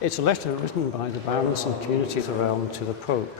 It's a letter written by the barons and communities of the realm to the Pope.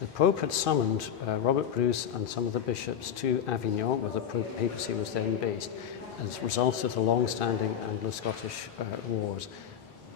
The Pope had summoned Robert Bruce and some of the bishops to Avignon, where the papacy was then based, as a result of the long-standing Anglo-Scottish wars.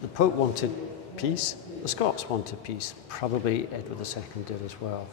The Pope wanted peace, the Scots wanted peace, probably Edward II did as well.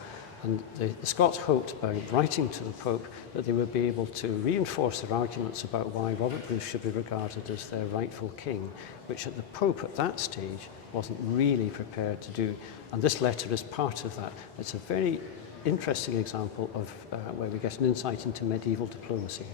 And the Scots hoped by writing to the Pope that they would be able to reinforce their arguments about why Robert Bruce should be regarded as their rightful king, which the Pope at that stage wasn't really prepared to do. And this letter is part of that. It's a very interesting example of where we get an insight into medieval diplomacy.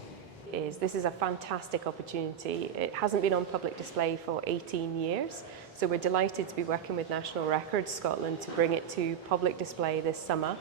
This is a fantastic opportunity. It hasn't been on public display for 18 years, so we're delighted to be working with National Records Scotland to bring it to public display this summer.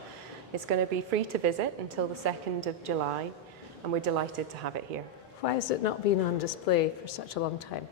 It's going to be free to visit until the 2nd of July, and we're delighted to have it here. Why has it not been on display for such a long time?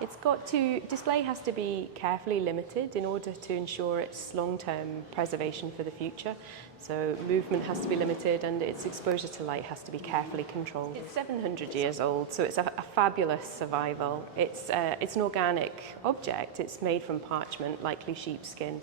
Display has to be carefully limited in order to ensure its long-term preservation for the future. So movement has to be limited and its exposure to light has to be carefully controlled. It's 700 years old, so it's a fabulous survival. It's an organic object. It's made from parchment, likely sheepskin,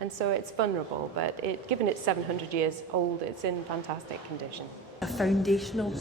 and so it's vulnerable, but given it's 700 years old, it's in fantastic condition. A foundational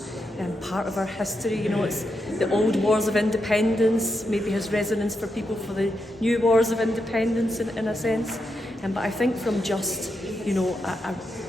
part of our history. You know, it's the old wars of independence, maybe has resonance for people for the new wars of independence in a sense. But I think from just, you know,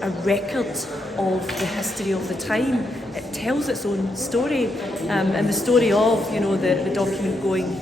a record of the history of the time, it tells its own story, and the story of, you know, the document going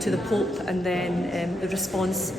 to the Pope and then the response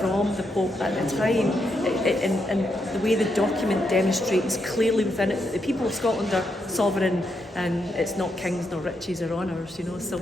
from the Pope at the time, and the way the document demonstrates clearly within it that the people of Scotland are sovereign and it's not kings nor riches or honours, you know. So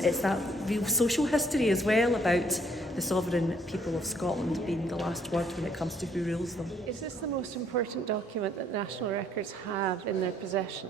it's that real social history as well about the sovereign people of Scotland being the last word when it comes to who rules them. Is this the most important document that National Records have in their possession?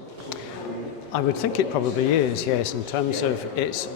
I would think it probably is, yes, in terms of its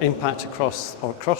impact across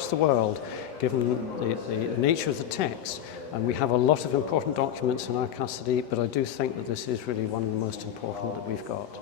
the world, given the nature of the text. And we have a lot of important documents in our custody, but I do think that this is really one of the most important that we've got.